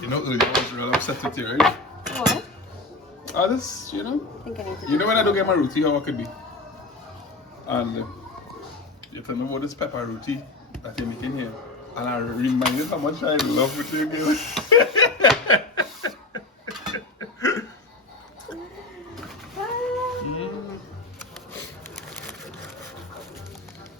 You know, earlier I was real upset with you, right? What? I just, you know, I think I need to. you know when I don't get my roti, how I could be. And you tell me about this pepper roti that you're making here. And I reminded how much I love with you, girl.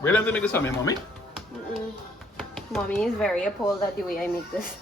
Where did they make this for me, mommy? Mommy is very appalled at the way I make this.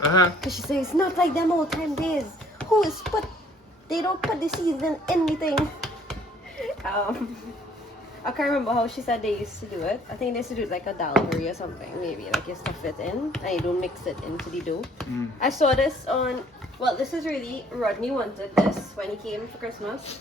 Uh-huh. Because she says, it's not like them old time days. Who is put, they don't put the seeds in anything. I can't remember how she said they used to do it. I think they used to do it like a dal curry or something, maybe. Like you stuff it in and you don't mix it into the dough. I saw this on, well, this is really, Rodney wanted this when he came for Christmas.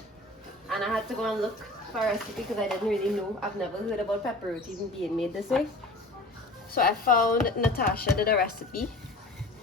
And I had to go and look for a recipe because I didn't really know. I've never heard about pepper roti being made this way. So I found Natasha did a recipe.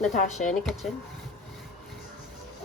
Natasha in the kitchen.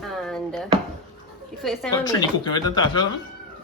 And the first time I Got Trini made it, cooking with Natasha, huh?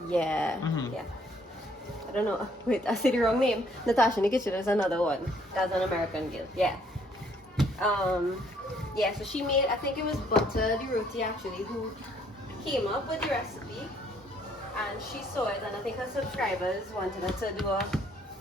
yeah, yeah. I don't know. Wait, I said the wrong name. Natasha in the kitchen is another one. That's an American girl. Yeah. Yeah. So she made. I think it was Butter the Roti actually who came up with the recipe, and she saw it, and I think her subscribers wanted her to do her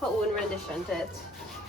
own rendition to it.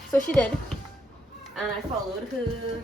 So she did, and I followed her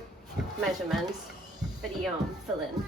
measurements for the filling,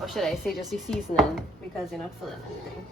or should I say just the seasoning, because you're not filling anything.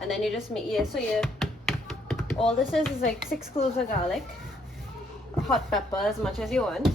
And then you just make, yeah, so you, all this is like 6 cloves of garlic, hot pepper as much as you want,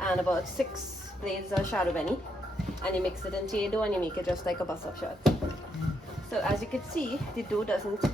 and about 6 blades of shadow benny, and you mix it into your dough and you make it just like a bus-up shot. So as you can see, the dough doesn't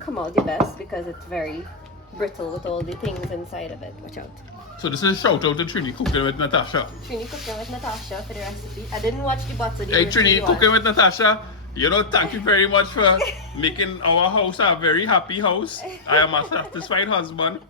come out the best because it's very brittle with all the things inside of it. Watch out. So this is a shout out to Trini cooking with Natasha. Trini cooking with Natasha for the recipe. I didn't watch the butter. Hey Trini, cooking with Natasha. You know, thank you very much for making our house a very happy house. I am a satisfied husband,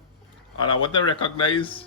and I want to recognize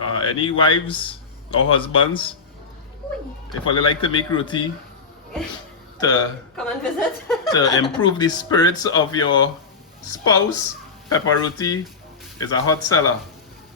any wives or husbands, if you like to make roti, to Come and visit. to improve the spirits of your spouse. Pepper roti is a hot seller.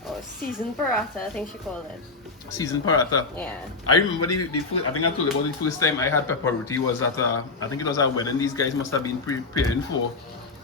Or seasoned paratha, I think she called it. Seasoned paratha. Yeah. I remember the first, I think I told you about the first time I had pepper roti was at I think it was a wedding these guys must have been preparing for.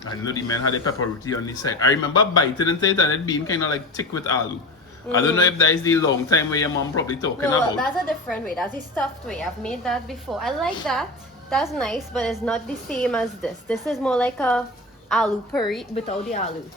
I know the men had a pepper roti on the side. I remember biting into it and it being kind of like thick with aloo. I don't know if that is the long time where your mom probably talking No, about. that's a different way. That's the stuffed way. I've made that before. I like that. That's nice, but it's not the same as this. This is more like a aloo curry without the aloo.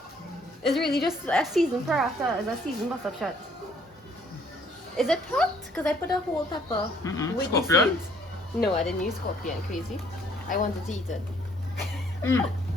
It's really just a seasoned paratha. It's a seasoned bus-up shot. Is it hot? Because I put a whole pepper with Scorpion? the seeds. No, I didn't use scorpion. Crazy. I wanted to eat it.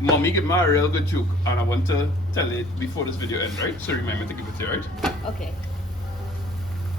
Mommy give me a real good joke and I want to tell it before this video ends, right? So remind me to give it to you, right? Okay.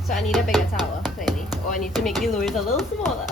So I need a bigger tower, clearly. Or I need to make the loaves a little smaller.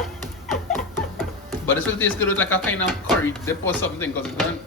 But this will taste good with like a kind of curry dip or something because it's not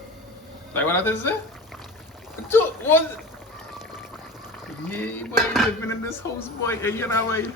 like what that is there? What? Yeah, boy, living in this house, boy. And you know, boy.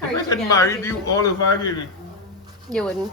If I could marry you all over again, You wouldn't.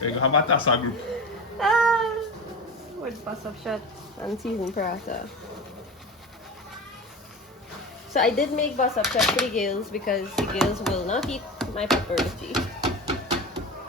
you have a Tassa group. With bus-up shot and seasoned paratha. So I did make bus-up shot for the girls because the girls will not eat my pepper roti.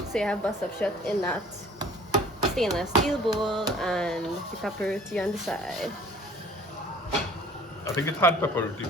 So you have bus-up shot in that stainless steel bowl and the pepper roti on the side. I think it had pepper roti.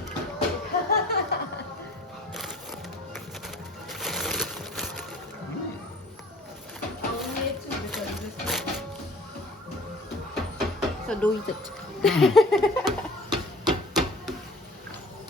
So do eat it.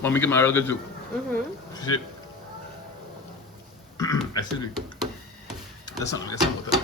Mommy give me a real good joke. Mm-hmm. She said, excuse me. That's not get some water.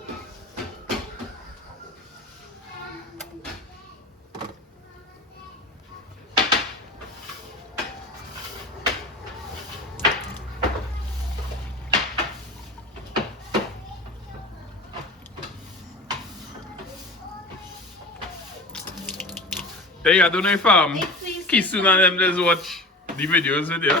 Hey, I don't know if Kisun and them just watch the videos with you,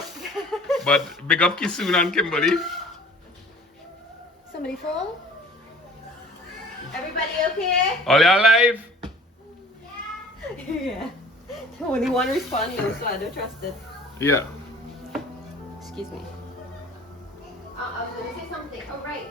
but big up Kisun and Kimberly. Somebody fall? Everybody okay? All y'all live? Yeah. Only one respond though, so I don't trust it. Yeah. Excuse me. I was going to say something. Oh, right.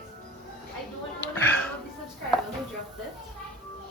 I don't know the name of the subscriber who dropped it,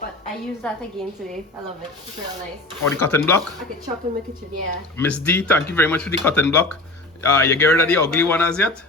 but I used that again today. I love it. It's real nice. Or the cotton block. I could chop in my kitchen, yeah. Miss D, thank you very much for the cotton block. You get rid of the ugly one as yet?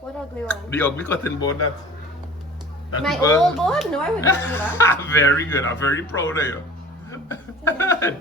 What ugly one? The ugly cotton board that My people- old board? No, I wouldn't do that. Very good. I'm very proud of you.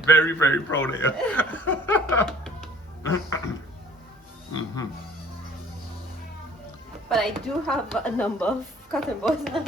Very, very proud of you. But I do have a number of cotton boards now.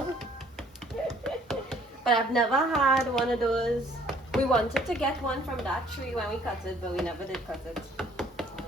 But I've never had one of those. We wanted to get one from that tree when we cut it, but we never did cut it.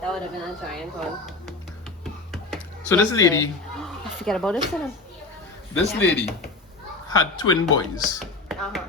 That would have been a giant one. So this lady, I forget about this one. this lady had twin boys. Uh-huh.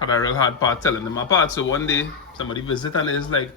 Had a real hard part telling them apart. So one day, somebody visit and is like,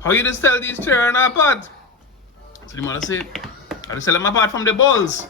how you just tell these children apart? So the mother say, I just tell them apart from the balls.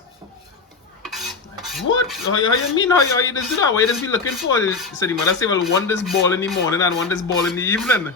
What? How you mean? How you just do that? What you just be looking for? So the mother say, well, one this ball in the morning and one this ball in the evening.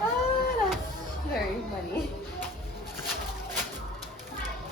Oh, that's very funny.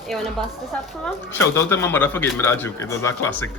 You wanna bust this up for me? Shout out to my mother for giving me that joke. It was a classic.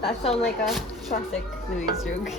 That sounds like a classic Louis joke.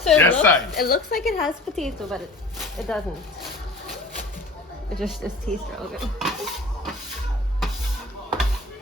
So Yes, I. it looks like it has potato, but it doesn't. It just tastes real good.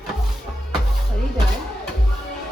What are you doing?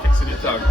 Fixing your tongue.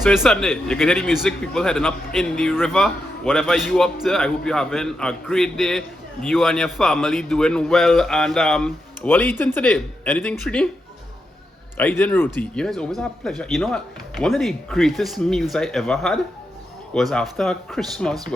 So it's Sunday. You can hear the music, people heading up in the river. Whatever you up to, I hope you're having a great day. You and your family doing well. And what are you eating today? Anything, Trini? I eating roti. You guys always have pleasure. You know what? One of the greatest meals I ever had was after Christmas.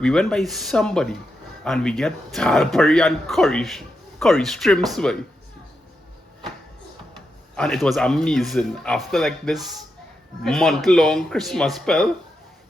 We went by somebody and we get dal curry and curry shrimps. And it was amazing. After like this month-long Christmas spell,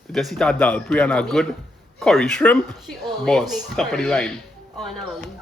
to just eat a dal curry and a good curry shrimp. She always Boss, makes top of the curry line. on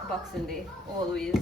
Boxing Day. Always.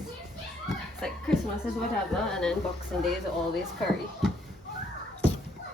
It's like Christmas is whatever, and then Boxing Day is always curry.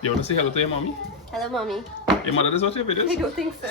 You want to say hello to your mommy? Hello, mommy. Your mother does watch your I videos? don't think so.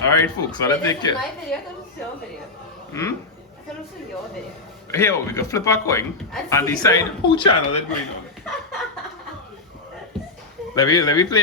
Alright folks, so let's This take is it. my video. I thought it was your video. Hmm? I thought it was your video. Here we go, flip a coin I and see. decide who channel is going on. Let me play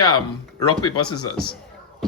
rock, paper, scissors.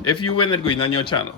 If you win, it's going on your channel.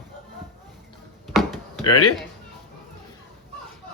You ready? Okay.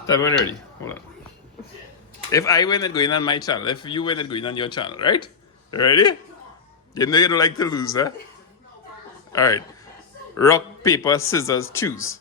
Tell me when you're ready. Hold on. If I win, it's going on my channel. If you win, it's going on your channel, right? You ready? You know you don't like to lose, huh? Alright. Rock, paper, scissors, choose.